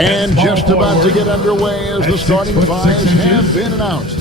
And just about to get underway as the starting fives have been announced.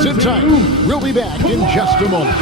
Sit tight. We'll be back in just a moment.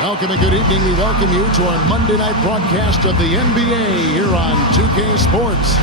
Welcome and good evening. We welcome you to our Monday night broadcast of the NBA here on 2K Sports.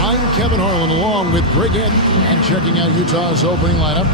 I'm Kevin Harlan along with Greg Ed, and checking out Utah's opening lineup.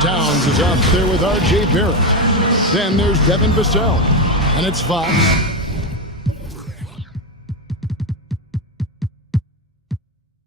Towns is out there with R.J. Barrett. Then there's Devin Vassell. And it's Fox.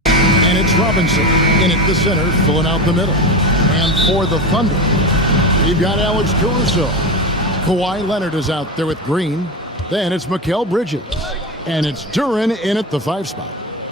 And it's Robinson in at the center, filling out the middle. And for the Thunder, we've got Alex Caruso. Kawhi Leonard is out there with Green. Then it's Mikal Bridges. And it's Duren in at the 5 spot.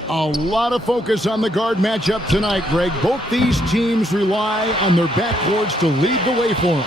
A lot of focus on the guard matchup tonight, Greg. Both these teams rely on their backcourts to lead the way for them.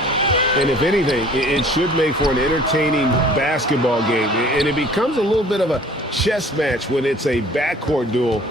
And if anything, it should make for an entertaining basketball game. And it becomes a little bit of a chess match when it's a backcourt duel.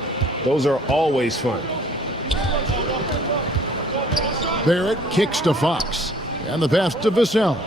Those are always fun. Barrett kicks to Fox. And the pass to Vassell.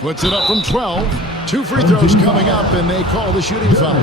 Puts it up from 12. 2 free throws coming up, and they call the shooting foul.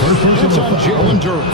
It's on Jalen Duren.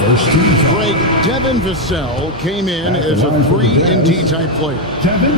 Greg, Devin Vassell came in as a 3-and-D type player,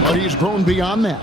but he's grown beyond that.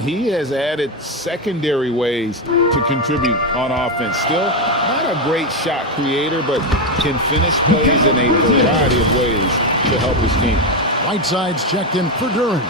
He has added secondary ways to contribute on offense. Still not a great shot creator, but can finish plays in a variety of ways to help his team. Whiteside's checked in for Duren.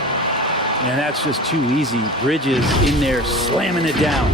And that's just too easy. Bridges in there slamming it down.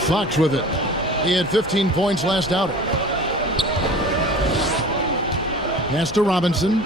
Fox with it. He had 15 points last outing. Pass to Robinson.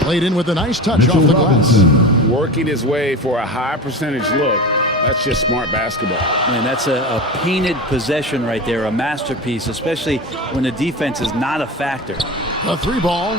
Played in with a nice touch off the glass. Working his way for a high percentage look. That's just smart basketball. Man, that's a painted possession right there, a masterpiece, especially when the defense is not a factor. The 3 ball.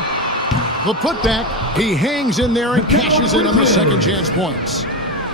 The putback. He hangs in there and cashes in on the second chance points.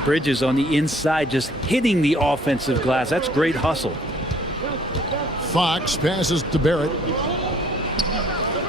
Bridges on the inside just hitting the offensive glass. That's great hustle. Fox passes to Barrett.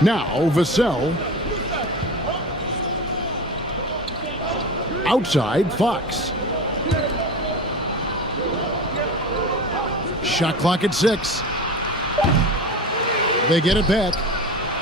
Now Vassell. Outside Fox. Shot clock at 6. They get it back.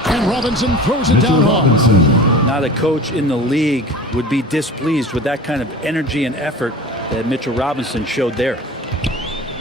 And Robinson throws it down hard. Not a coach in the league would be displeased with that kind of energy and effort that Mitchell Robinson showed there.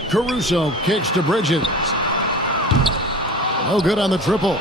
Caruso kicks to Bridges. No good on the triple.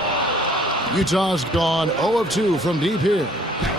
Utah's gone 0 of 2 from deep here.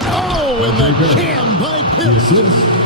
Oh, and the jam by Pitts.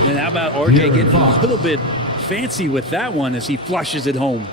And how about RJ getting a little bit fancy with that one as he flushes it home.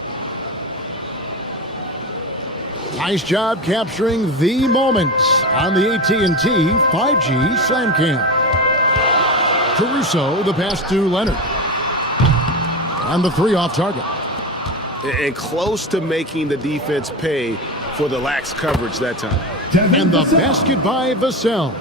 Nice job capturing the moment on the AT&T 5G Slam Cam. Caruso, the pass to Leonard. And the 3 off target. And close to making the defense pay for the lax coverage that time. And the basket by Vassell.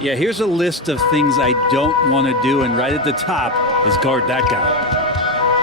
Yeah, here's a list of things I don't want to do, and right at the top is guard that guy.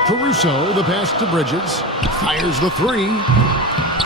Caruso, the pass to Bridges. Fires the 3.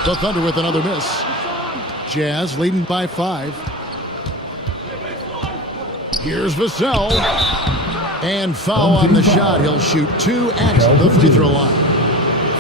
The Thunder with another miss. Jazz leading by 5. Here's Vassell. And foul on the shot. He'll shoot 2 at the free throw line.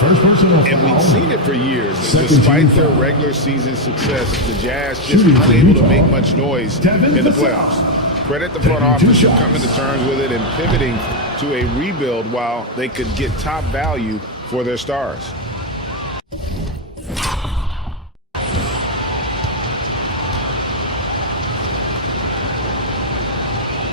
And we've seen it for years. Despite their regular season success, the Jazz just unable to make much noise in the playoffs. Credit the front office for coming to terms with it and pivoting to a rebuild while they could get top value for their stars.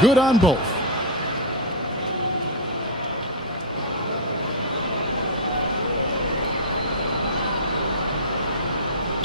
Good on both.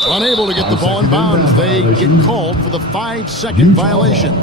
Unable to get the ball in bounds. They get called for the 5-second violation.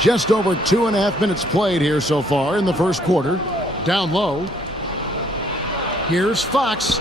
Just over 2.5 minutes played here so far in the first quarter. Down low. Here's Fox.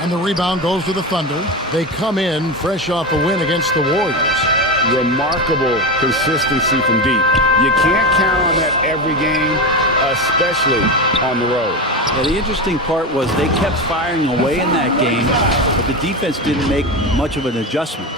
And the rebound goes to the Thunder. They come in fresh off a win against the Warriors. Remarkable consistency from deep. You can't count on that every game, especially on the road. Yeah, the interesting part was they kept firing away in that game, but the defense didn't make much of an adjustment.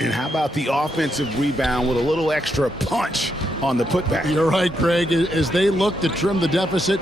And how about the offensive rebound with a little extra punch on the putback? You're right, Craig. As they look to trim the deficit,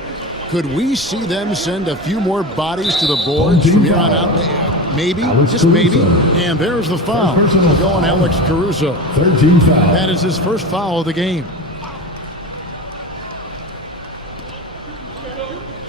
could we see them send a few more bodies to the boards from here on out? Maybe, just maybe. And there's the foul. Going Alex Caruso. 13 foul. That is his first foul of the game.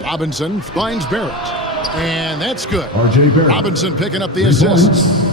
Robinson finds Barrett. And that's good. R.J. Barrett. Robinson picking up the assist.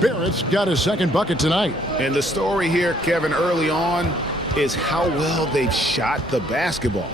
Barrett's got his second bucket tonight. And the story here, Kevin, early on is how well they've shot the basketball.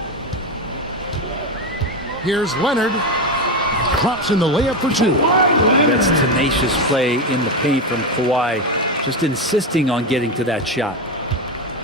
Here's Leonard. Drops in the layup for two. That's tenacious play in the paint from Kawhi, just insisting on getting to that shot.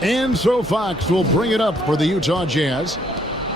And so Fox will bring it up for the Utah Jazz.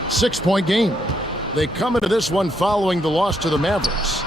6-point game. They come into this one following the loss to the Mavericks.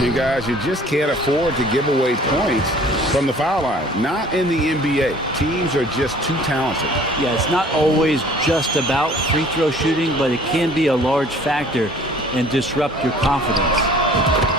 You guys, you just can't afford to give away points from the foul line. Not in the NBA. Teams are just too talented. Yeah, it's not always just about free throw shooting, but it can be a large factor and disrupt your confidence.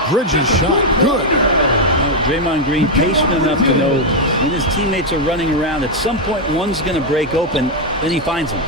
Bridges shot. Good. Draymond Green patient enough to know when his teammates are running around, at some point one's going to break open, then he finds him.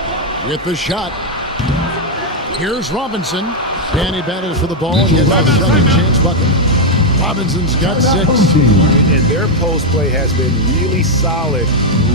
With the shot. Here's Robinson. And he battles for the ball and gets a second chance bucket. Robinson's got 6. And their post play has been really solid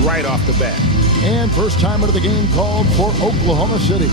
right off the bat. And first time out of the game called for Oklahoma City.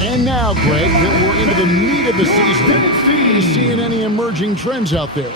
And now, Greg, that we're into the meat of the season, are you seeing any emerging trends out there?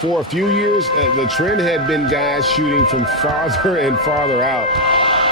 For a few years, the trend had been guys shooting from farther and farther out.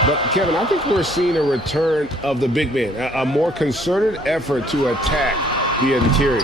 But, Kevin, I think we're seeing a return of the big man, a more concerted effort to attack the interior.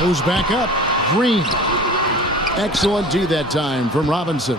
Goes back up. Green. Excellent D that time from Robinson.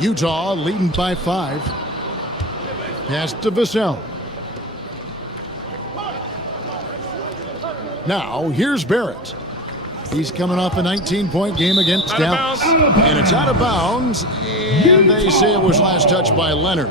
Utah leading by 5. Pass to Vassell. Now, here's Barrett. He's coming off a 19-point game against Dallas. And it's out of bounds. And they say it was last touched by Leonard.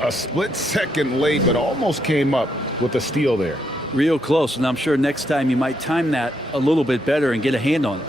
A split second late, but almost came up with a steal there. Real close, and I'm sure next time you might time that a little bit better and get a hand on it.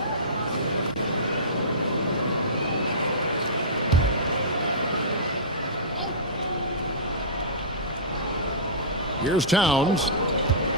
Here's Towns.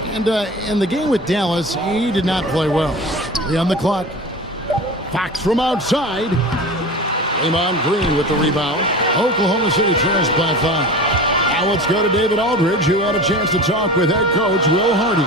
And in the game with Dallas, he did not play well. 3 on the clock. Fox from outside. Draymond Green with the rebound. Oklahoma City trails by 5. Now let's go to David Aldridge, who had a chance to talk with head coach Will Hardy.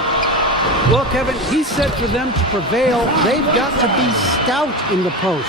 Well, Kevin, he said for them to prevail, they've got to be stout in the post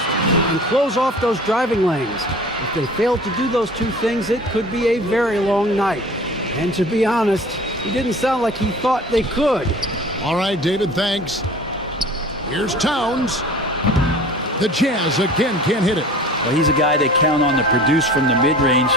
and close off those driving lanes. If they fail to do those two things, it could be a very long night. And to be honest, he didn't sound like he thought they could. All right, David, thanks. Here's Towns. The Jazz again can't hit it. Well, he's a guy they count on to produce from the mid-range.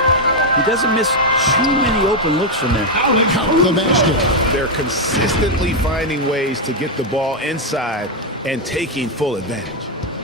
He doesn't miss too many open looks from there. Count the basket. They're consistently finding ways to get the ball inside and taking full advantage.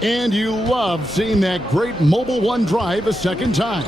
And you love seeing that great mobile one drive a second time.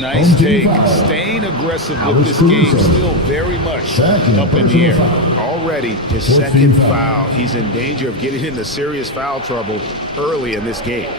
Nice take. Staying aggressive with this game, still very much up in the air. Already his second foul. He's in danger of getting into serious foul trouble early in this game.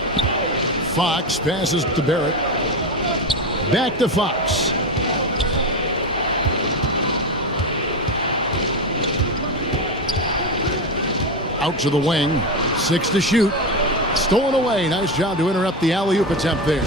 Fox passes to Barrett. Back to Fox. Out to the wing. 6 to shoot. Stolen away. Nice job to interrupt the alley-oop attempt there.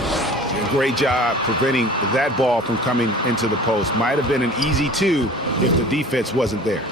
Great job preventing that ball from coming into the post. Might have been an easy 2 if the defense wasn't there.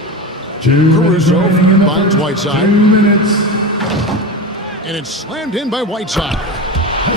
Caruso finds Whiteside. 2 minutes. And it's slammed in by Whiteside.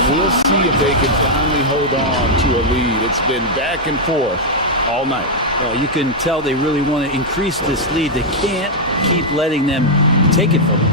We'll see if they can finally hold on to a lead. It's been back and forth all night. Well, you can tell they really want to increase this lead. They can't keep letting them take it from them.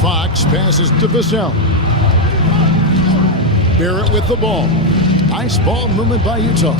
Fox passes to Vassell. Barrett with the ball. Nice ball movement by Utah.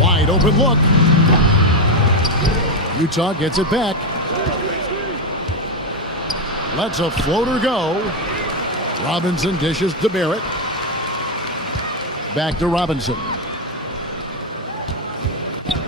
Wide open look. Utah gets it back. Lets a floater go. Robinson dishes to Barrett. Back to Robinson.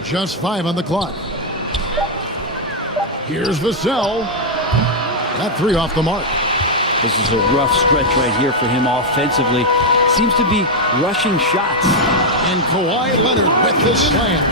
Just 5 on the clock. Here's Vassell. That 3 off the mark. This is a rough stretch right here for him offensively. Seems to be rushing shots. And Kawhi Leonard with the slam.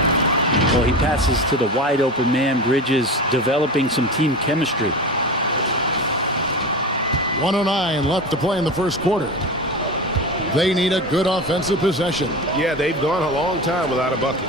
Well, he passes to the wide open man. Bridges developing some team chemistry. 1:09 left to play in the first quarter. They need a good offensive possession. Yeah, they've gone a long time without a bucket.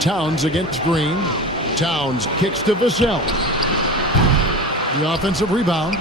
Towns against Green. Towns kicks to Vassell. The offensive rebound.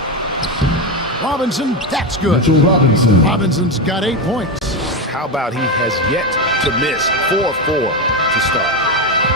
Robinson, that's good. Robinson's got 8 points. How about he has yet to miss 4-4 to start.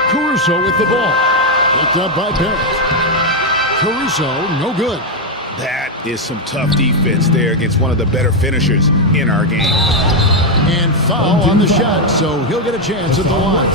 Caruso with the ball. Picked up by Barrett. Caruso, no good. That is some tough defense there against one of the better finishers in our game. And foul on the shot, so he'll get a chance at the line.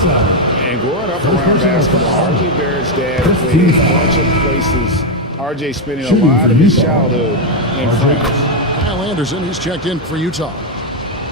And growing up around basketball, R.J. Barrett's dad played in a bunch of places. R.J. spending a lot of his childhood in France. Kyle Anderson, he's checked in for Utah.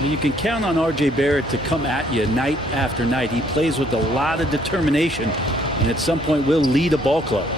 You can count on R.J. Barrett to come at you night after night. He plays with a lot of determination, and at some point will lead a ball club.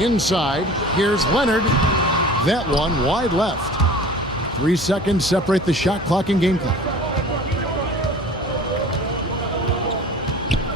Inside, here's Leonard. That one wide left. 3 seconds separate the shot clock and game clock.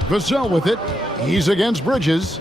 Vassell with it. He's against Bridges.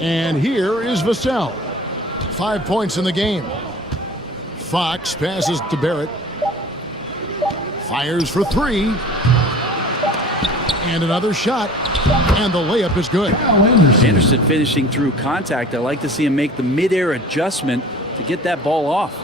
And here is Vassell. 5 points in the game. Fox passes to Barrett. Fires for 3. And another shot. And the layup is good. Anderson finishing through contact. I like to see him make the mid-air adjustment to get that ball off.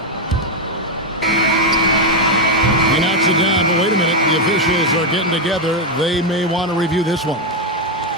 He knocks it down, but wait a minute. The officials are getting together. They may want to review this one.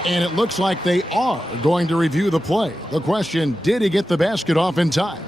And it looks like they are going to review the play. The question, did he get the basket off in time?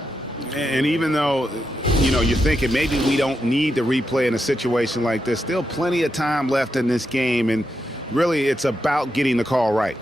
And even though, you're thinking maybe we don't need to replay in a situation like this, still plenty of time left in this game, and really it's about getting the call right.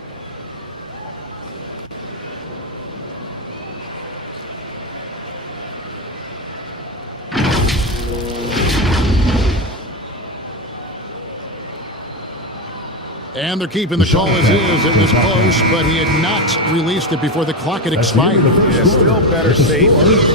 And they're keeping the call as is. It was close, but he had not released it before the clock had expired. Yeah, still better safe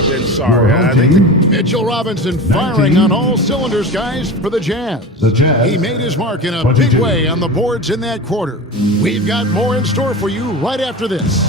than sorry. I think Mitchell Robinson firing on all cylinders, guys, for the Jazz. He made his mark in a big way on the boards in that quarter. We've got more in store for you right after this.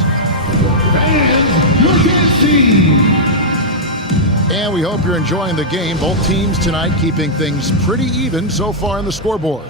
And we hope you're enjoying the game. Both teams tonight keeping things pretty even so far on the scoreboard.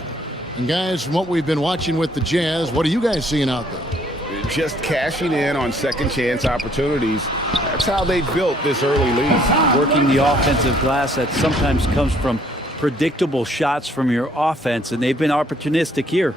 And guys, from what we've been watching with the Jazz, what are you guys seeing out there? just cashing in on second chance opportunities. That's how they built this early lead. Working the offensive glass that sometimes comes from predictable shots from your offense, and they've been opportunistic here.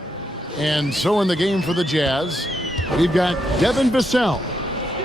And so in the game for the Jazz, we've got Devin Vassell.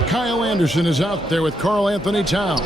Kyle Anderson is out there with Karl Anthony Towns.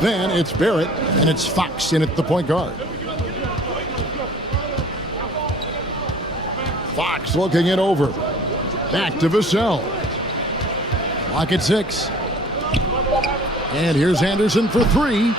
Then it's Barrett, and it's Fox in at the point guard. Fox looking it over. Back to Vassell. Clock at 6. And here's Anderson for 3.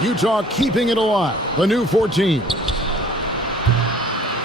Utah keeping it alive. A new 14.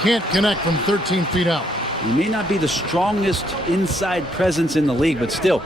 Can't connect from 13 feet out. He may not be the strongest inside presence in the league, but still,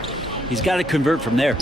he's got to convert from there.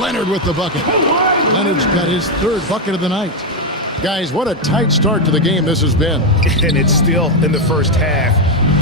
Leonard with the bucket. Leonard's got his third bucket of the night. Guys, what a tight start to the game this has been. And it's still in the first half.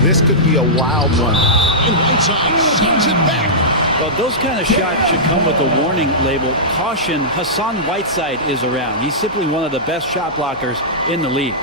This could be a wild one. And Whiteside sends it back. Well, those kind of shots should come with a warning label. Caution, Hassan Whiteside is around. He's simply one of the best shot blockers in the league.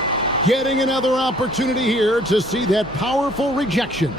Getting another opportunity here to see that powerful rejection.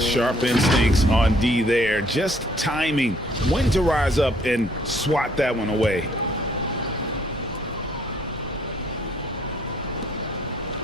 Sharp instincts on D there. Just timing when to rise up and swat that one away.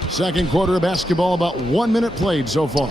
Second quarter of basketball, about 1 minute played so far.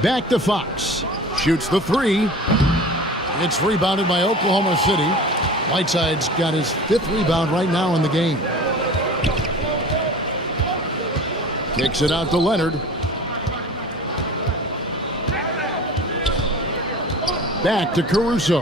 Back to Fox. Shoots the 3. It's rebounded by Oklahoma City. Whiteside's got his 5th rebound right now in the game. Kicks it out to Leonard. Back to Caruso.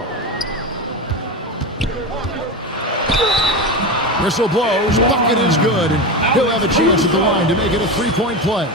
Whistle blows. Bucket is good. And he'll have a chance at the line to make it a 3-point play.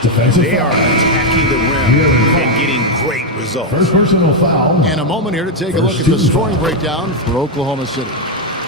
They are attacking the rim and getting great results. First personal foul. And a moment here to take a look at the scoring breakdown for Oklahoma City.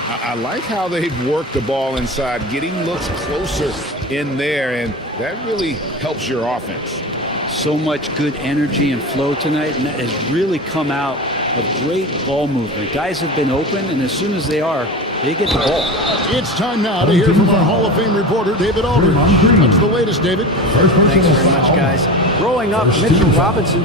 I like how they've worked the ball inside, getting looks closer in there, and that really helps your offense. So much good energy and flow tonight, and that has really come out of great ball movement. Guys have been open, and as soon as they get the ball. It's time now to hear from our Hall of Fame reporter, David Aldridge. What's the latest, David? Thanks very much, guys. Growing up, Mitchell Robinson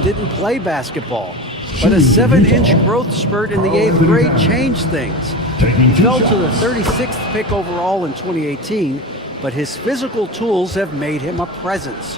didn't play basketball, but a 7-inch growth spurt in the 8th grade changed things. He fell to the 36th pick overall in 2018, but his physical tools have made him a presence.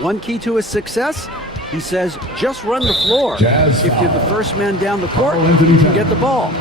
One key to his success, he says, just run the floor. If you're the first man down the court, you can get the ball.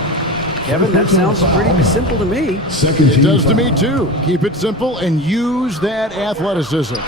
Kevin, that sounds pretty simple to me. It does to me, too. Keep it simple and use that athleticism.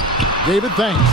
David, thanks.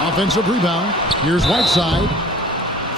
Offensive rebound. Here's Whiteside.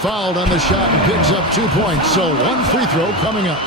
Fouled on the shot and picks up 2 points. So one free throw coming up.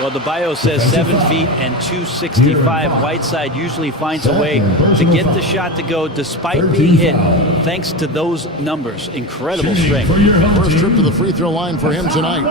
Well, the bio says 7 feet and 265. Whiteside usually finds a way to get the shot to go despite being hit, thanks to those numbers. Incredible strength. First trip to the free throw line for him tonight.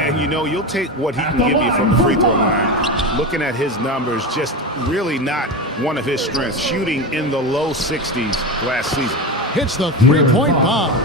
And you know, you'll take what he can give you from the free throw line. Looking at his numbers, just really not one of his strengths. Shooting in the low 60s last season. Hits the 3-point bomb.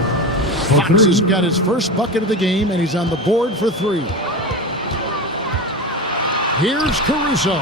Fox has got his first bucket of the game, and he's on the board for 3. Here's Caruso.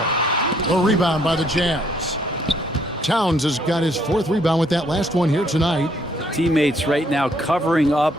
A rebound by the Jazz. Towns has got his 4th rebound with that last one here tonight. Teammates right now covering up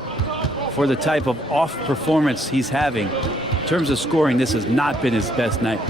for the type of off performance he's having. In terms of scoring, this has not been his best night.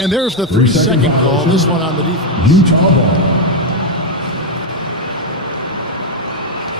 And there's the 3-second call. This one on the defense. Utah ball.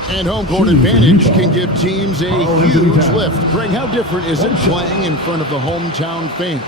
And home court advantage can give teams a huge lift. Greg, how different is it playing in front of the hometown fans?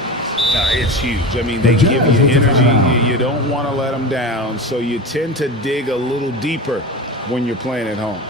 It's huge. I mean, they give you energy. You don't want to let them down, so you tend to dig a little deeper when you're playing at home.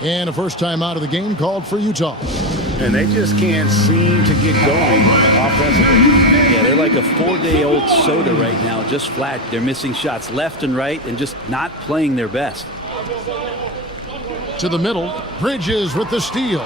And a first time out of the game called for Utah. And they just can't seem to get going offensively. Yeah, they're like a 4-day-old soda right now, just flat. They're missing shots left and right and just not playing their best. To the middle, Bridges with the steal.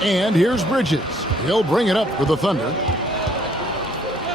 And here's Bridges. He'll bring it up for the Thunder.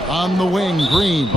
On the wing, Green.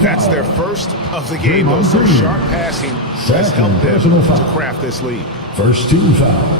That's their first of the game, though. So sharp passing has helped them to craft this lead. First team foul.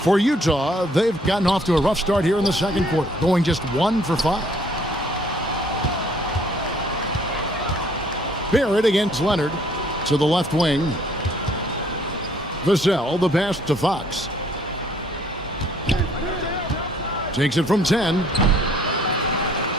For Utah, they've gotten off to a rough start here in the second quarter, going just 1 for 5. Barrett against Leonard to the left wing. Vassell, the pass to Fox. Takes it from 10.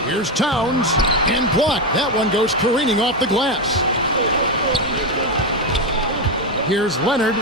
Here's Towns and blocked. That one goes careening off the glass. Here's Leonard.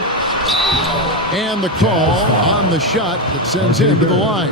And the call on the shot that sends him to the line.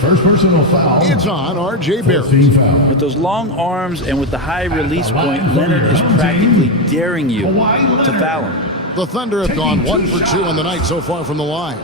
First personal foul. It's on R.J. Barrett. With those long arms and with the high release point, Leonard is practically daring you to foul him. The Thunder have gone 1 for 2 on the night so far from the line.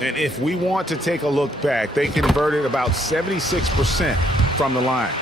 And if we want to take a look back, they converted about 76% from the line.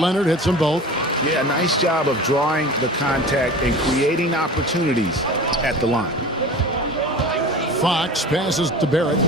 Leonard hits them both. Yeah, nice job of drawing the contact and creating opportunities at the line. Fox passes to Barrett.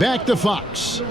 Back to Fox.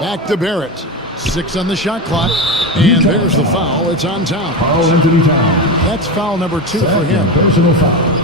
Back to Barrett. 6 on the shot clock. And there's the foul. It's on Towns. Anthony Towns. That's foul number 2 for him. Personal foul.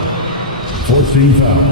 4th team foul.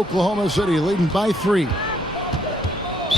Oklahoma City leading by 3.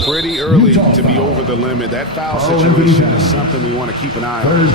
Pretty early to be over the limit. That foul situation is something we want to keep an eye on.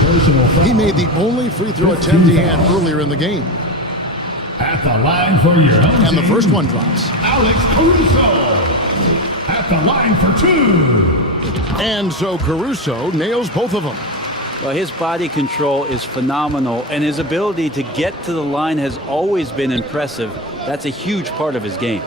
He made the only free throw attempt he had earlier in the game. At the line for your own And the team, first one drops. Alex Caruso. At the line for 2. And so Caruso nails both of them. Well, his body control is phenomenal, and his ability to get to the line has always been impressive. That's a huge part of his game.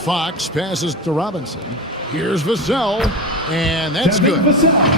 Fox passes to Robinson. Here's Vassell, and that's good.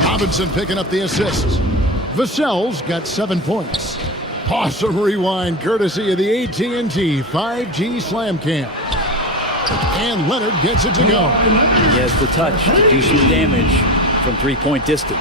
Robinson picking up the assist. Vassell's got 7 points. Awesome rewind courtesy of the AT&T 5G Slam Cam. And Leonard gets it to go. He has the touch to do some damage from three-point distance.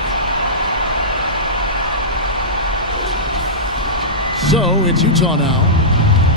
So it's Utah now.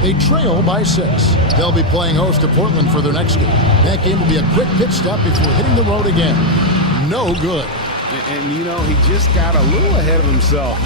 They trail by 6. They'll be playing host to Portland for their next game. That game will be a quick pit stop before hitting the road again. No good. And you know, he just got a little ahead of himself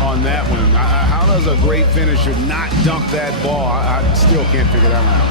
on that one. How does a great finisher not dunk that ball? I still can't figure that one out.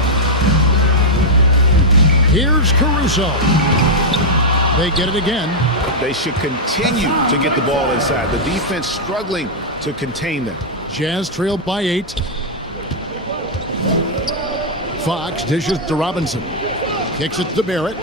Here's Caruso. They get it again. They should continue to get the ball inside. The defense struggling to contain them. Jazz trailed by 8. Fox dishes to Robinson. Kicks it to Barrett.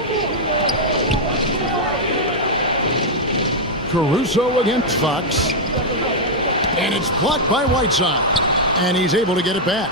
Caruso against Fox. And it's blocked by Whiteside. And he's able to get it back.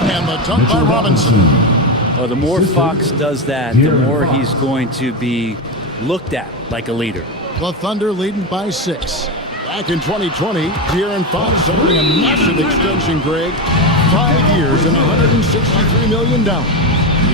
And the dunk by Robinson. Well, the more Fox does that, the more he's going to be looked at like a leader. The Thunder leading by 6. Back in 2020, De'Aaron Fox signing a massive extension, Greg. 5 years and $163 million. Yeah,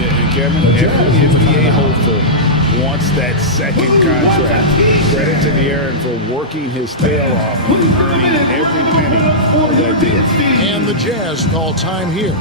and Kevin, every NBA hopeful wants that second contract. Credit to De'Aaron for working his tail off and earning every penny of that deal. And the Jazz call time here.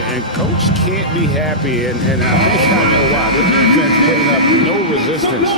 And Coach can't be happy, and I think I know why. The defense putting up no resistance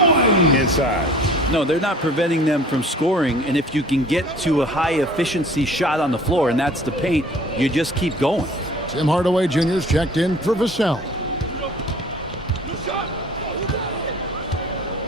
inside. No, they're not preventing them from scoring, and if you can get to a high-efficiency shot on the floor, and that's the paint, you just keep going. Tim Hardaway Jr.'s checked in for Vassell.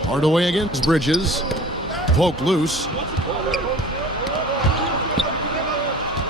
Hardaway against Bridges. Poke loose.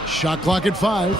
Shot clock at 5.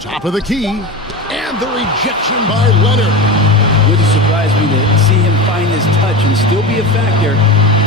Top of the key. And the rejection by Leonard. Wouldn't surprise me to see him find his touch and still be a factor.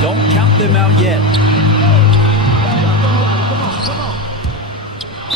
Don't count them out yet.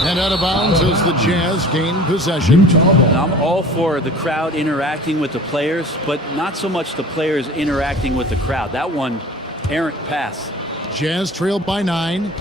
And out of bounds as the Jazz gain possession. Now, I'm all for the crowd interacting with the players, but not so much the players interacting with the crowd. That one, errant pass. Jazz trailed by 9.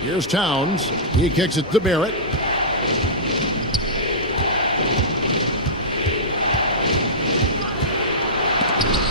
Here's Towns. He kicks it to Barrett.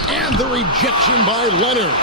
And the rejection by Leonard.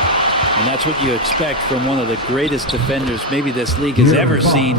And that's what you expect from one of the greatest defenders maybe this league has ever seen.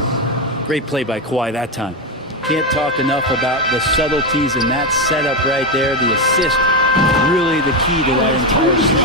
Great play by Kawhi that time. Can't talk enough about the subtleties in that setup right there. The assist, really the key to that entire season.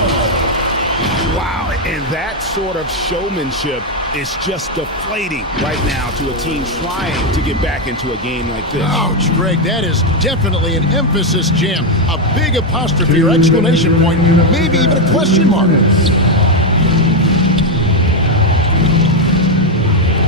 Wow, and that sort of showmanship is just deflating right now to a team trying to get back into a game like this. Ouch, Greg, that is definitely an emphasis jam. A big apostrophe or exclamation point, maybe even a question mark.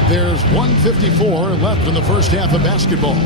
There's 1:54 left in the first half of basketball.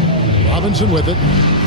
Robinson with it.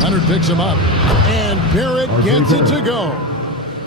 Leonard picks him up. And Barrett gets it to go.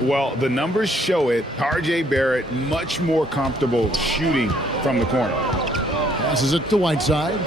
Well, the numbers show it. R.J. Barrett much more comfortable shooting from the corner. Passes it to Whiteside.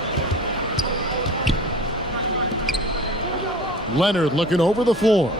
Leonard looking over the floor.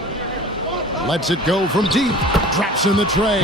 Lets it go from deep. Drops in the tray.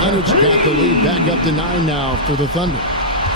Leonard's got the lead back up to 9 now for the Thunder.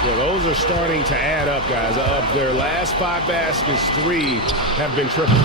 Yeah, those are starting to add up, guys. Of their last 5 baskets, 3 have been triple.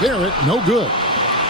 Barrett, no good.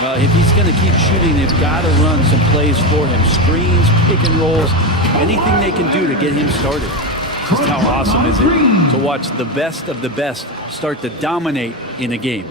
Well, if he's going to keep shooting, they've got to run some plays for him. Screens, pick and rolls, anything they can do to get him started. Just how awesome is it to watch the best of the best start to dominate in a game.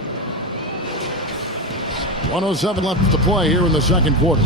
1:07 left to play here in the second quarter.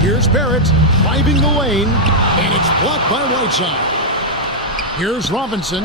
Here's Barrett driving the lane, and it's blocked by Whiteside. Here's Robinson.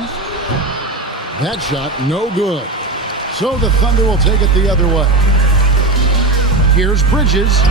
That shot, no good. So the Thunder will take it the other way. Here's Bridges.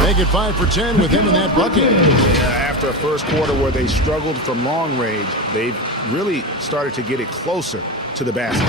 Make it 5 for 10 with him in that bucket. Yeah, after a first quarter where they struggled from long range, they've really started to get it closer to the basket.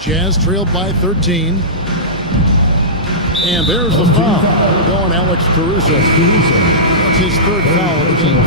Jazz trailed by 13. And there's the foul. Going Alex Caruso. That's his third foul of the game.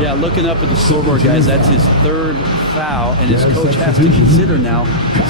Yeah, looking up at the scoreboard, guys, that's his third foul, and his coach has to consider now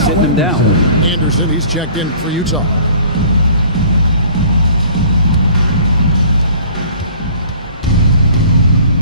sitting him down. Anderson, he's checked in for Utah.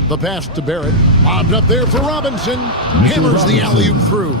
The pass to Barrett. Lobbed up there for Robinson. Hammers the alley-oop through.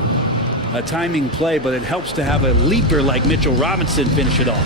A timing play, but it helps to have a leaper like Mitchell Robinson finish it off.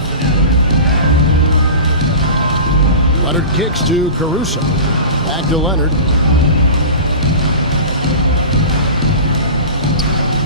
Leonard kicks to Caruso. Back to Leonard.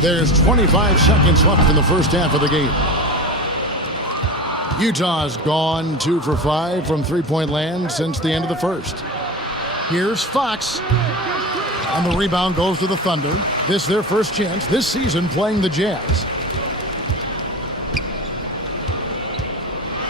There's 25 seconds left in the first half of the game. Utah's gone 2 for 5 from three-point land since the end of the first. Here's Fox. And the rebound goes to the Thunder. This their first chance this season playing the Jazz.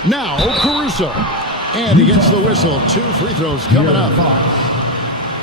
Now Caruso. And he gets the whistle. 2 free throws coming up.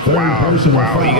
Wow, he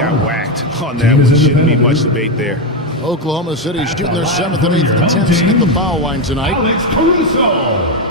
got whacked on that one. Shouldn't be much debate there. Oklahoma City shooting their 7th and 8th attempts at the foul line tonight. Alex Caruso.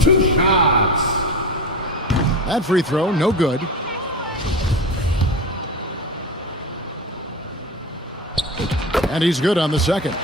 2 shots. That free throw, no good. And he's good on the second.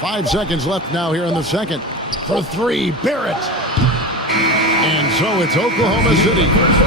5 seconds left now here in the second. For 3, Barrett. And so it's Oklahoma City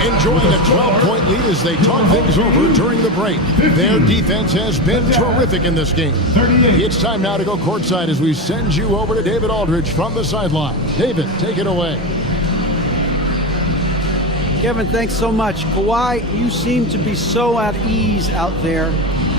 enjoying a 12-point lead as they talk things over during the break. Their defense has been terrific in this game. It's time now to go courtside as we send you over to David Aldridge from the sideline. David, take it away. Kevin, thanks so much. Kawhi, you seem to be so at ease out there.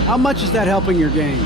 How much is that helping your game?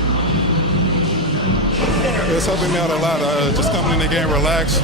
It's helping me out a lot. Just coming in the game relaxed,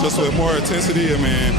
just with more intensity. I mean,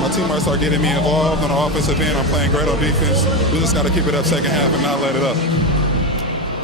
my teammates start getting me involved on the offensive end. I'm playing great on defense. We just got to keep it up second half and not let it up.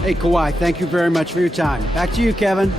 Hey, Kawhi, thank you very much for your time. Back to you, Kevin.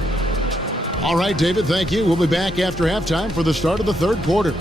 All right, David, thank you. We'll be back after halftime for the start of the third quarter.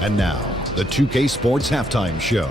And now, the 2K Sports Halftime Show.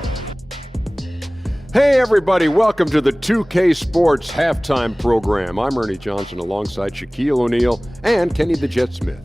Hey everybody, welcome to the 2K Sports Halftime Program. I'm Ernie Johnson alongside Shaquille O'Neal and Kenny the Jet Smith.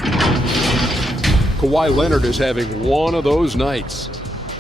Kawhi Leonard is having one of those nights.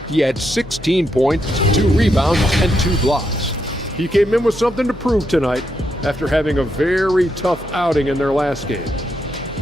He had 16 points, 2 rebounds, and 2 blocks. He came in with something to prove tonight after having a very tough outing in their last game.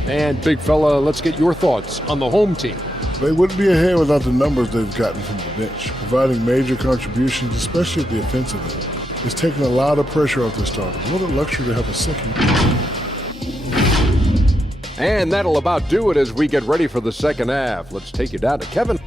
And big fella, let's get your thoughts on the home team. They wouldn't be ahead without the numbers they've gotten from the bench, providing major contributions, especially at the offensive end. It's taken a lot of pressure off their starters. What a luxury to have a second. And that'll about do it as we get ready for the second half. Let's take you down to Kevin.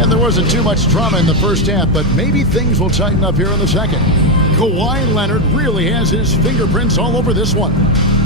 And there wasn't too much drama in the first half, but maybe things will tighten up here in the second. Kawhi Leonard really has his fingerprints all over this one.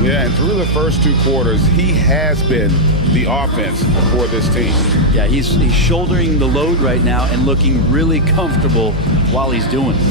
Yeah, and through the first 2 quarters, he has been the offense for this team. Yeah, he's shouldering the load right now and looking really comfortable while he's doing it.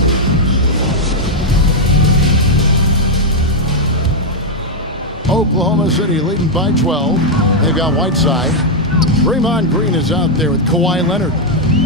Oklahoma City leading by 12. They've got Whiteside. Draymond Green is out there with Kawhi Leonard.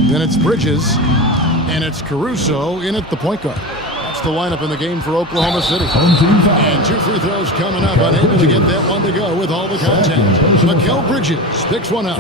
Then it's Bridges, and it's Caruso in at the point guard. That's the lineup in the game for Oklahoma City. And 2 free throws coming up, unable to get that one to go with all the contact. Mikal Bridges picks one up.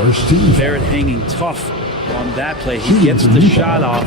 Barrett hanging tough on that play. He gets the shot off.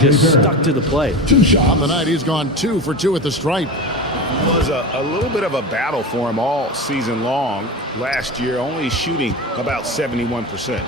He just stuck to the play. On the night, he's gone 2 for 2 at the stripe. It was a little bit of a battle for him all season long. Last year, only shooting about 71%.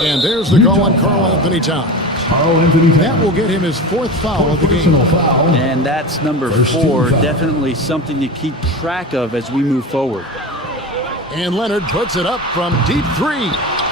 And there's the call on Karl Anthony Towns. That will get him his 4th foul of the game. And that's number 4. Definitely something to keep track of as we move forward. And Leonard puts it up from deep 3.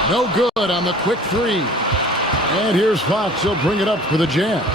No good on the quick 3. And here's Fox. He'll bring it up for the Jazz.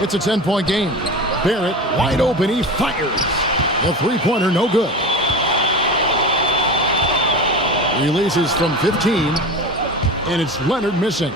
It's a 10-point game. Barrett wide open. He fires. The 3-pointer no good. Releases from 15, and it's Leonard missing.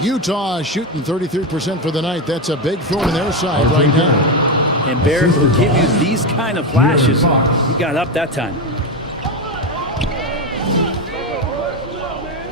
Utah shooting 33% for the night. That's a big thorn in their side right now. And Bears will give you these kind of flashes. He got up that time.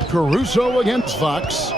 Caruso against Fox.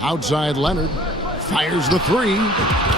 Outside Leonard. Fires the three.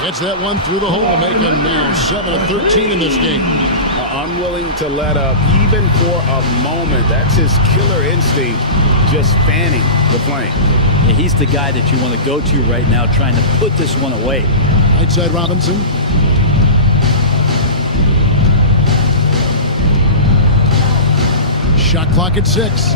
Gets that one through the hole, making now 7 of 13 in this game. Unwilling to let up even for a moment. That's his killer instinct, just fanning the flame. Yeah, he's the guy that you want to go to right now, trying to put this one away. Outside Robinson. Shot clock at 6.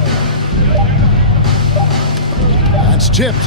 That's tipped.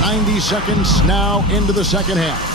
90 seconds now into the second half.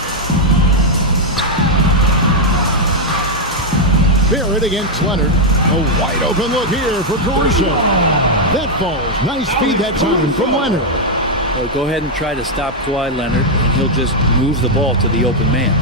Barrett against Leonard. A wide open look here for Caruso. That falls. Nice feed that time from Leonard. Well, go ahead and try to stop Kawhi Leonard, and he'll just move the ball to the open man.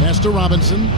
Pass to Robinson.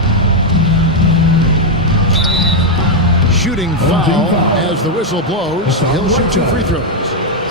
Shooting foul as the whistle blows. He'll shoot 2 free throws.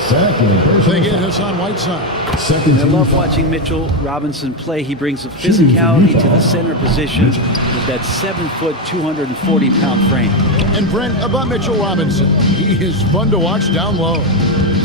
They get Hassan Whiteside. I love watching Mitchell Robinson play. He brings a physicality to the center position with that 7-foot, 240-pound frame. And Brent, about Mitchell Robinson, he is fun to watch down low.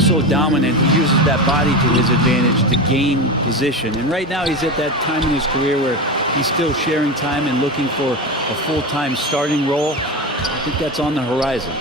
So dominant. He uses that body to his advantage to gain position. And right now he's at that time in his career where he's still sharing time and looking for a full-time starting role. I think that's on the horizon.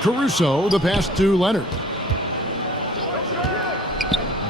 Caruso, the pass to Leonard.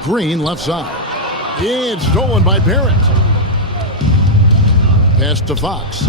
Green left side. It's stolen by Barrett. Pass to Fox.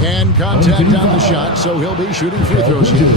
And contact on the shot, so he'll be shooting free throws here.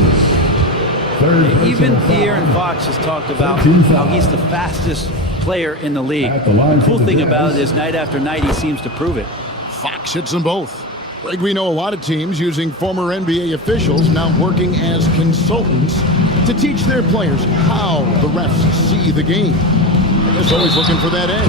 Even De'Aaron Fox has talked about how he's the fastest player in the league. The cool thing about it is night after night he seems to prove it. Fox hits them both. Like we know a lot of teams using former NBA officials now working as consultants to teach their players how the refs see the game. I guess always looking for that edge.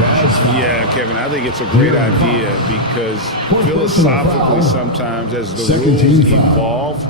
Yeah, Kevin, I think it's a great idea because philosophically sometimes as the rules evolve,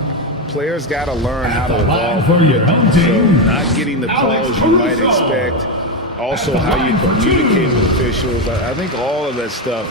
players got to learn how to evolve with them. So not getting the calls you might expect, also how you communicate with officials. I think all of that stuff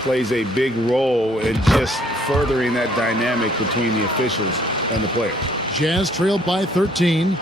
plays a big role in just furthering that dynamic between the officials and the players. Jazz trailed by 13.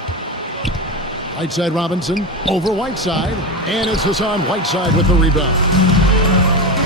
Whiteside Robinson over Whiteside, and it's Hassan Whiteside with the rebound.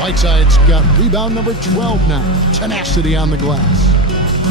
Whiteside's got rebound number 12 now. Tenacity on the glass.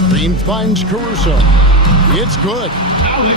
Green finds Caruso. It's good.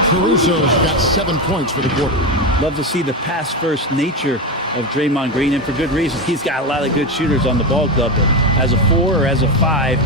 Caruso's got 7 points for the quarter. Love to see the pass-first nature of Draymond Green, and for good reason. He's got a lot of good shooters on the ball club, but as a 4 or as a 5,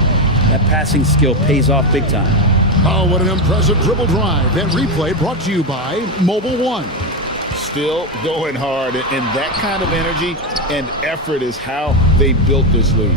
that passing skill pays off big time. Oh, what an impressive dribble drive. That replay brought to you by Mobile One. Still going hard, and that kind of energy and effort is how they built this league.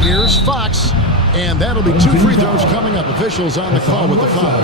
Here's Fox, and that'll be 2 free throws coming up. Officials on the call with the foul.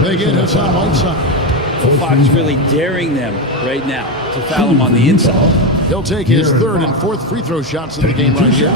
They get Hassan Whiteside. Fox really daring them right now to foul him on the inside. He'll take his 3rd and 4th free throw shots in the game right here.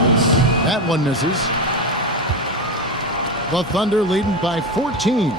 That one misses. The Thunder leading by 14.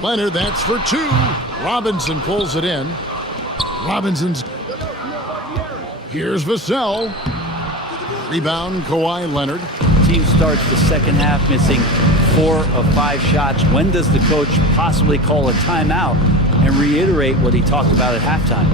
Leonard, that's for 2. Robinson pulls it in. Robinson's. Here's Vassell. Rebound, Kawhi Leonard. Team starts the second half missing 4 of 5 shots. When does the coach possibly call a timeout and reiterate what he talked about at halftime?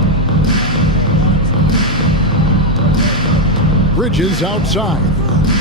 Bridges outside.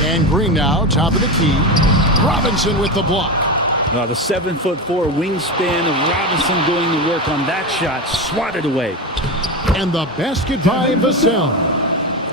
And Green now, top of the key. Robinson with the block. The 7'4" wingspan of Robinson doing the work on that shot. Swatted away. And the basket by Vassell.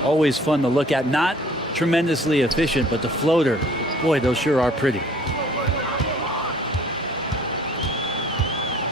Always fun to look at. Not tremendously efficient, but the floater, boy, those sure are pretty.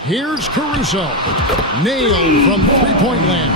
Here's Caruso. Nailed from three-point land.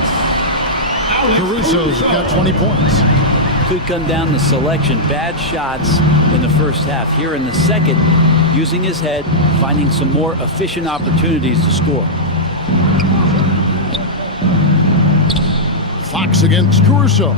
Caruso's got 20 points. Could come down to selection. Bad shots in the first half. Here in the second, using his head, finding some more efficient opportunities to score. Fox against Caruso.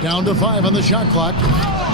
Down to 5 on the shot clock.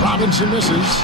Robinson misses.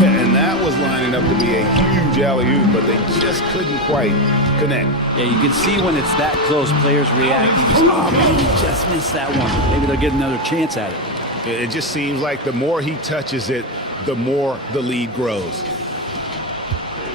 Yeah, and that was lining up to be a huge alley-oop, but they just couldn't quite connect. Yeah, you can see when it's that close, players reacting. Oh, man, he just missed that one. Maybe they'll get another chance at it. It just seems like the more he touches it, the more the lead grows.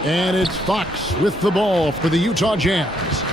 And it's Fox with the ball for the Utah Jazz.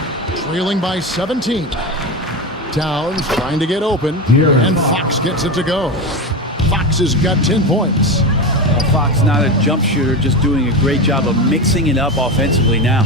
Trailing by 17. Towns trying to get open, and Fox gets it to go. Fox has got 10 points. Well, Fox not a jump shooter, just doing a great job of mixing it up offensively now.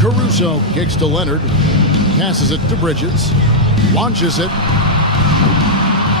Caruso kicks to Leonard, passes it to Bridges, launches it.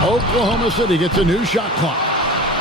Oklahoma City gets a new shot clock.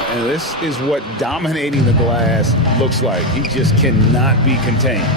And this is what dominating the glass looks like. He just cannot be contained.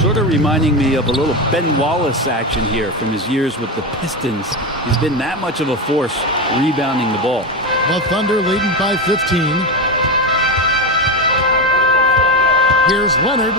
Sort of reminding me of a little Ben Wallace action here from his years with the Pistons. He's been that much of a force rebounding the ball. The Thunder leading by 15. Here's Leonard.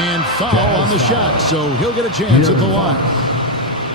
And foul on the shot, so he'll get a chance at the line.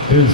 And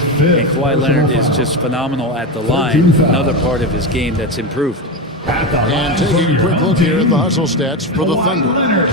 Kawhi Leonard is just phenomenal at the line. Another part of his game that's improved. And taking a quick look here at the hustle stats for the Thunder.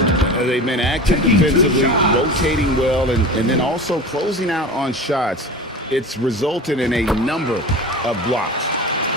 They've been active defensively, rotating well, and then also closing out on shots. It's resulted in a number of blocks.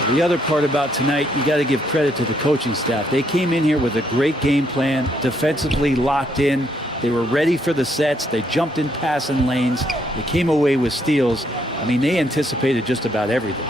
The other part about tonight, you got to give credit to the coaching staff. They came in here with a great game plan, defensively locked in. They were ready for the sets. They jumped in passing lanes. They came away with steals. I mean, they anticipated just about everything.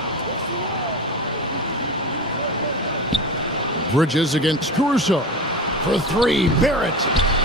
Bridges against Caruso for 3. Barrett.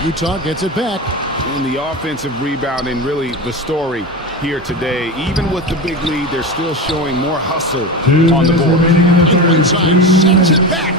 Utah gets it back. And the offensive rebounding, really the story here today. Even with the big lead, they're still showing more hustle on the board. Inside, sends it back.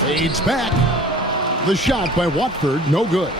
Fades back. The shot by Watford, no good.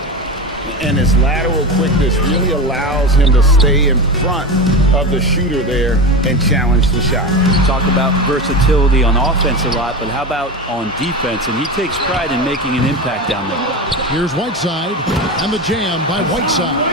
And his lateral quickness really allows him to stay in front of the shooter there and challenge the shot. Talk about versatility on offense a lot, but how about on defense? And he takes pride in making an impact down there. Here's Whiteside, and the jam by Whiteside.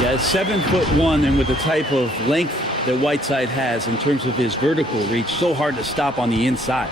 Yeah, it's 7'1", and with the type of length that Whiteside has in terms of his vertical reach, so hard to stop on the inside.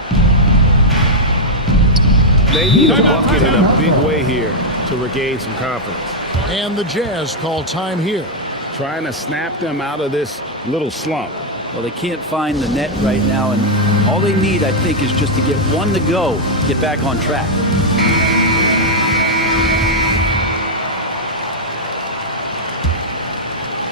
They need a bucket in a big way here to regain some confidence. And the Jazz call time here. Trying to snap them out of this little slump. Well, they can't find the net right now, and all they need, I think, is just to get one to go, get back on track.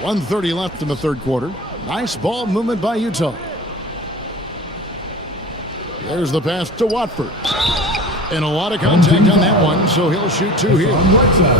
.130 left in the third quarter. Nice ball movement by Utah. There's the pass to Watford. And a lot of contact on that one, so he'll shoot 2 here.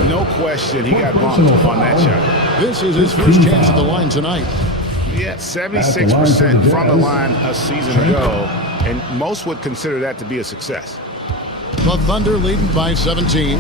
No question, he got bumped on that shot. This is his first chance at the line tonight. Yeah, 76% from the line a season ago, and most would consider that to be a success. The Thunder leading by 17.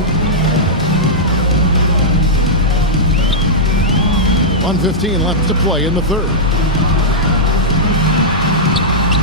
1:15 left to play in the third.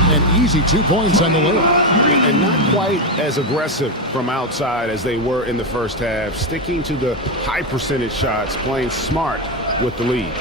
An easy 2 points on the layup. And not quite as aggressive from outside as they were in the first half, sticking to the high percentage shots, playing smart with the lead.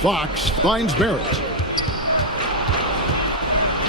Fox finds Barrett.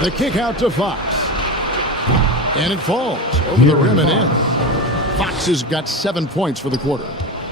The kick out to Fox. And it falls over the rim and in. Fox has got 7 points for the quarter.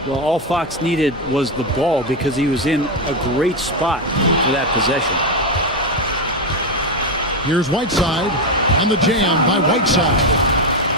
Well, all Fox needed was the ball because he was in a great spot for that possession. Here's Whiteside, and the jam by Whiteside.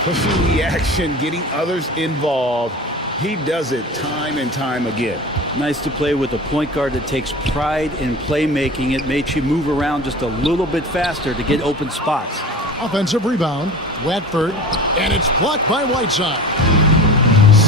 Pushing the action, getting others involved. He does it time and time again. Nice to play with a point guard that takes pride in playmaking. It makes you move around just a little bit faster to get open spots. Offensive rebound, Watford, and it's blocked by Whiteside.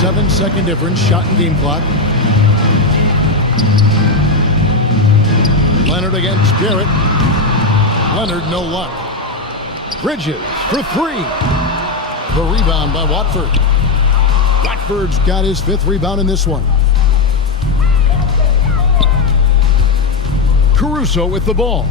7-second difference, shot and game clock. Leonard against Garrett. Leonard, no luck. Bridges for 3. The rebound by Watford. Watford's got his 5th rebound in this one. Caruso with the ball.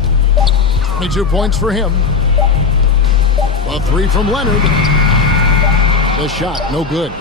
22 points for him. A three from Leonard. The shot, no good.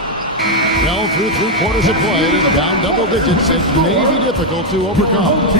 Well, through 3 quarters of play, down double digits, it may be difficult to overcome.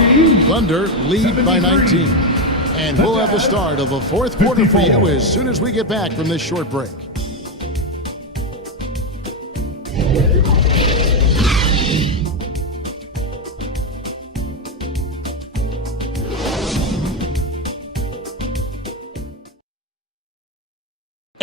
Thunder lead by 19. And we'll have the start of the 4th quarter for you as soon as we get back from this short break.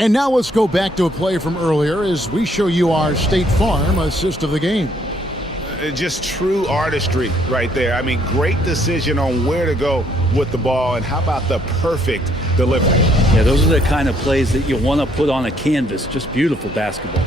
And now let's go back to a play from earlier as we show you our State Farm assist of the game. Just true artistry right there. I mean, great decision on where to go with the ball, and how about the perfect delivery? Yeah, those are the kind of plays that you want to put on a canvas. Just beautiful basketball.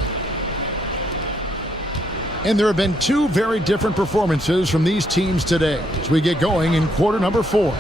And there have been 2 very different performances from these teams today as we get going in quarter number 4.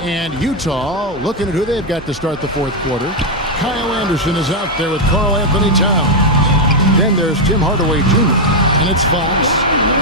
And Utah looking at who they've got to start the 4th quarter. Kyle Anderson is out there with Karl Anthony Towns. Then there's Tim Hardaway Jr. And it's Fox.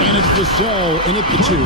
And it's Vassell in at the 2.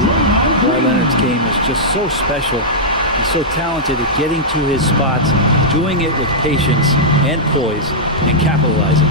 Kawhi Leonard's game is just so special. He's so talented at getting to his spots, doing it with patience and poise, and capitalizing.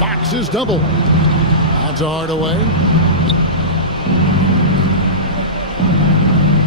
Fox is double. Out to Hardaway.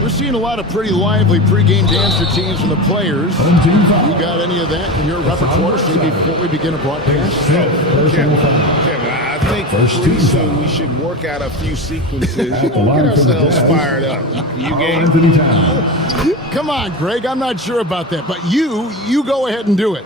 We're seeing a lot of pretty lively pregame dance routines from the players. You got any of that in your repertoire before we begin a broadcast? Kevin, I think pretty soon we should work out a few sequences. Get ourselves fired up. You game? Come on, Greg. I'm not sure about that, but you go ahead and do it.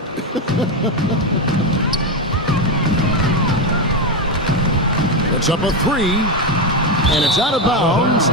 It's up a 3, and it's out of bounds.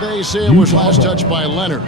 They say it was last touched by Leonard.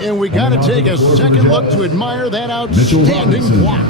And we got to take a second look to admire that outstanding block.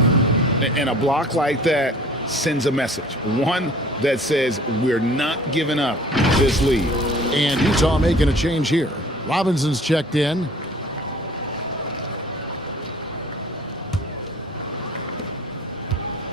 And a block like that sends a message. One that says we're not giving up this lead. And Utah making a change here. Robinson's checked in.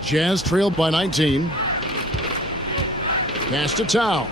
Jazz trailed by 19. Pass to Towns.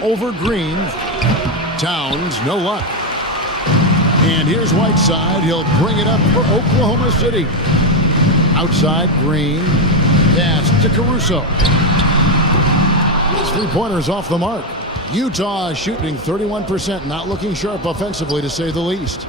Over Green. Towns, no luck. And here's Whiteside. He'll bring it up for Oklahoma City. Outside, Green. Pass to Caruso. His 3-pointer's off the mark. Utah shooting 31%, not looking sharp offensively to say the least.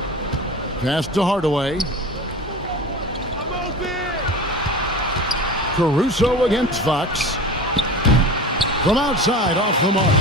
Pass to Hardaway. Caruso against Fox. From outside, off the mark.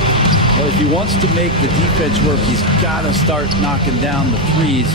Well, if he wants to make the defense work, he's got to start knocking down the threes.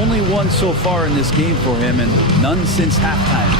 Only one so far in this game for him, and none since halftime.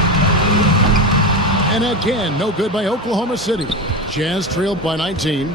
And again, no good by Oklahoma City. Jazz trailed by 19.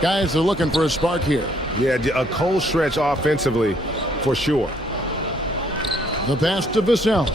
Guys are looking for a spark here. Yeah, a cold stretch offensively, for sure. The pass to Vassell.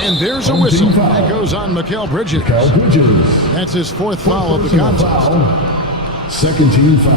And there's a whistle. That goes on Mikal Bridges. That's his 4th foul of the contest. Second team foul.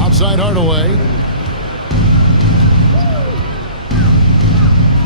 Outside Hardaway.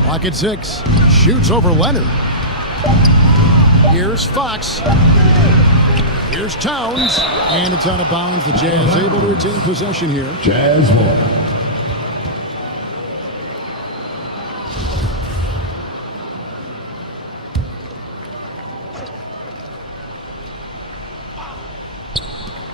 Clock at 6. Shoots over Leonard. Here's Fox. Here's Towns, and it's out of bounds. The Jazz able to retain possession here. Jazz ball.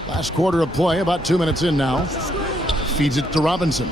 Last quarter of play, about 2 minutes in now. Feeds it to Robinson.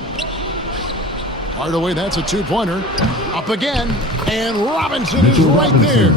Hardaway, that's a 2-pointer. Up again, and Robinson is right there.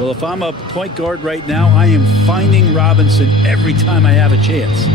Well, if I'm a point guard right now, I am finding Robinson every time I have a chance.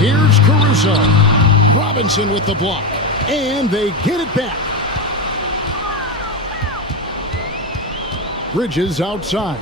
Here's Caruso. Robinson with the block. And they get it back. Bridges outside.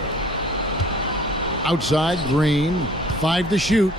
Outside, Green. 5 to shoot.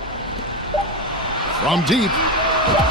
From deep.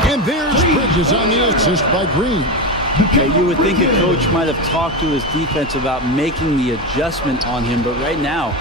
And there's Bridges on the assist by Green. Okay, you would think a coach might have talked to his defense about making the adjustment on him, but right now,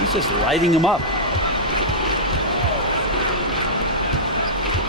he's just lighting him up.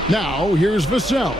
Now, here's Vassell.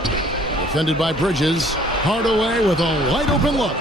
Defended by Bridges. Hardaway with a wide open look.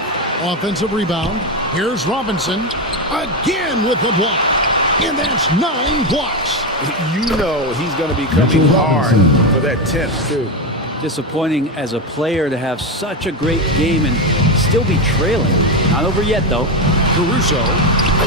Offensive rebound. Here's Robinson. Again with the block. And that's 9 blocks. You know he's going to be coming hard for that 10th, too. Disappointing as a player to have such a great game and still be trailing. Not over yet, though. Caruso.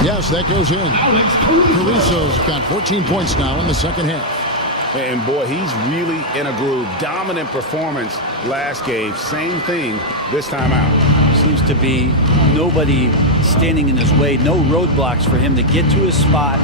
Yes, that goes in. Caruso's got 14 points now in the second half. And, boy, he's really in a groove. Dominant performance last game. Same thing this time out. Seems to be nobody standing in his way. No roadblocks for him to get to his spot,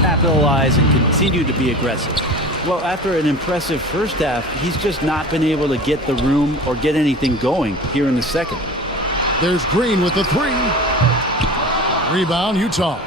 capitalize, and continue to be aggressive. Well, after an impressive first half, he's just not been able to get the room or get anything going here in the second. There's Green with the 3. Rebound, Utah.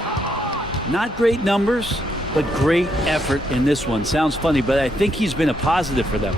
Not great numbers, but great effort in this one. Sounds funny, but I think he's been a positive for them.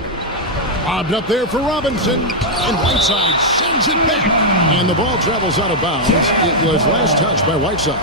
Bobbed up there for Robinson. And Whiteside sends it back. And the ball travels out of bounds. It was last touched by Whiteside.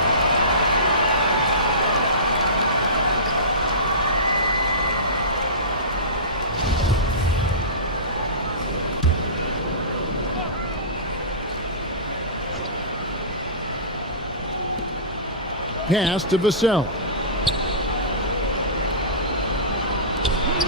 Pass to Vassell.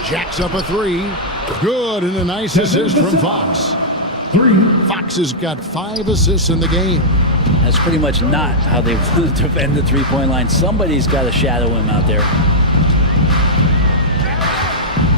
Jacks up a 3. Good, and a nice assist from Fox. 3. Fox has got 5 assists in the game. That's pretty much not how they want to defend the three-point line. Somebody's got to shadow him out there.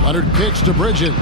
Leonard kicks to Bridges.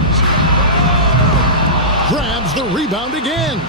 Grabs the rebound again.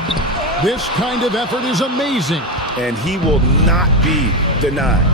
This kind of effort is amazing. And he will not be denied.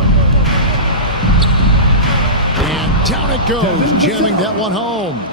And down it goes, jamming that one home.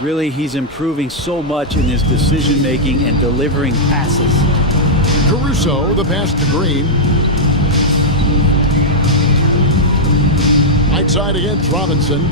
Really, he's improving so much in his decision-making and delivering passes. Caruso, the pass to Green. Whiteside against Robinson.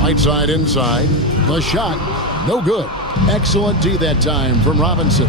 Whiteside inside. The shot, no good. Excellent D that time from Robinson.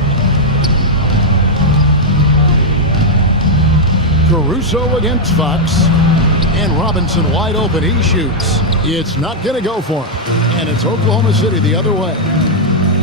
Caruso against Fox. And Robinson wide open. He shoots. It's not going to go for him. And it's Oklahoma City the other way.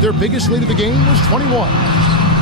Their biggest lead of the game was 21.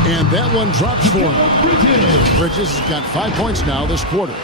And that one drops for him. Bridges has got 5 points now this quarter.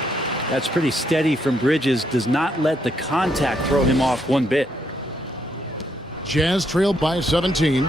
That's pretty steady from Bridges. Does not let the contact throw him off one bit. Jazz trailed by 17.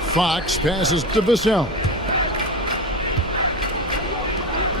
Fox passes to Vassell.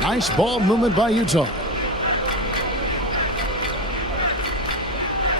Nice ball movement by Utah.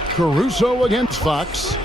Caruso against Fox.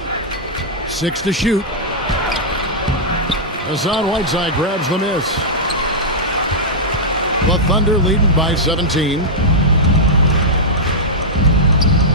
6 to shoot. Hassan Whiteside grabs the miss. The Thunder leading by 17.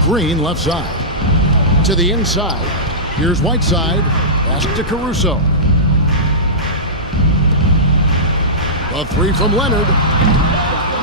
Green left side. To the inside. Here's Whiteside. Pass to Caruso. A 3 from Leonard.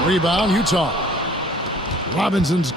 Rebound, Utah. Robinson's.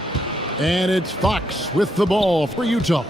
And it's Fox with the ball for Utah.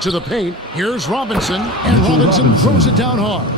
To the paint. Here's Robinson. And Robinson throws it down hard.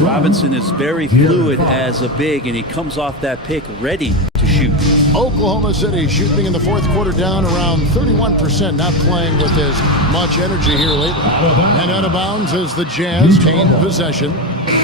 Robinson is very fluid as a big, and he comes off that pick ready to shoot. Oklahoma City shooting in the fourth quarter down around 31%, not playing with as much energy here lately. And out of bounds as the Jazz gain possession.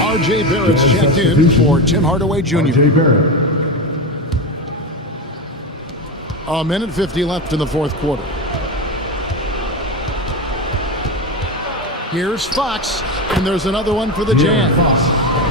R.J. Barrett's checked in for Tim Hardaway Jr. A minute 50 left in the fourth quarter. Here's Fox, and there's another one for the Jazz.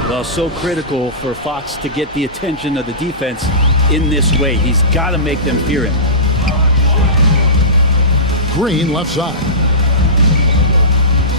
Well, so critical for Fox to get the attention of the defense in this way. He's got to make them fear him. Green left side.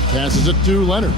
Passes it to Leonard.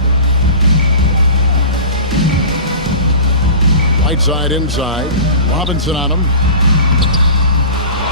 Whiteside inside. Robinson on him.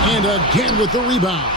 And again with the rebound.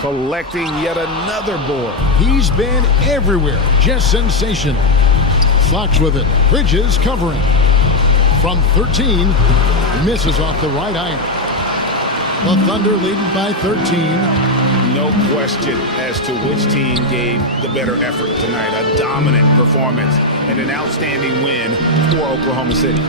Collecting yet another board. He's been everywhere. Just sensational. Fox with it. Bridges covering. From 13. Misses off the right iron. The Thunder leading by 13. no question as to which team gave the better effort tonight. A dominant performance and an outstanding win for Oklahoma City.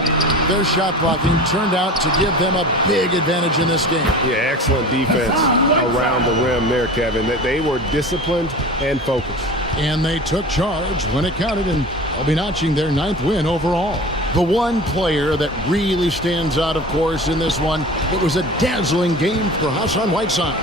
Their shot blocking turned out to give them a big advantage in this game. Yeah, excellent defense around the rim there, Kevin. They were disciplined and focused. And they took charge when it counted, and they'll be notching their 9th win overall. The one player that really stands out, of course, in this one, it was a dazzling game for Hassan Whiteside.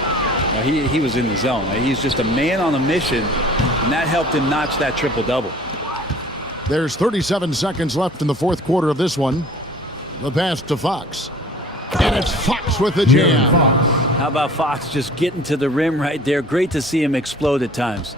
He was in the zone. He's just a man on a mission, and that helped him notch that triple-double. There's 37 seconds left in the 4th quarter of this one. The pass to Fox. And it's Fox with the jam. How about Fox just getting to the rim right there? Great to see him explode at times.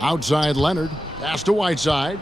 Outside Leonard. Pass to Whiteside.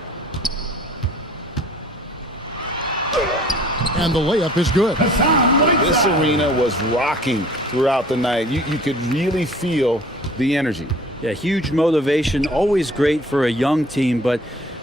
And the layup is good. This arena was rocking throughout the night. You could really feel the energy. Yeah, huge motivation. Always great for a young team, but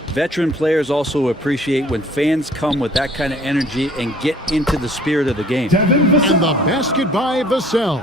veteran players also appreciate when fans come with that kind of energy and get into the spirit of the game. And the basket by Vassell.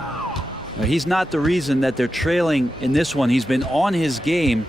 Now, he's not the reason that they're trailing in this one. He's been on his game.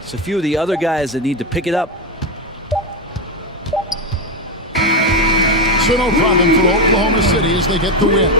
It's a few of the other guys that need to pick it up. So no problem for Oklahoma City as they get the win.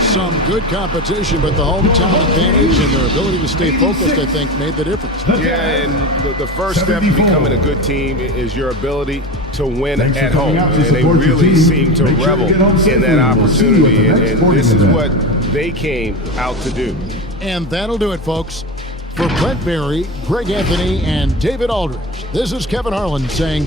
Some good competition, but the hometown advantage and their ability to stay focused, I think, made the difference. Yeah, and the first step to becoming a good team is your ability to win at home. And they really seem to revel in that opportunity, and this is what they came out to do. And that'll do it, folks. For Brent Berry, Greg Anthony, and David Aldridge, this is Kevin Harlan saying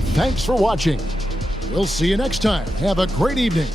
thanks for watching. We'll see you next time. Have a great evening.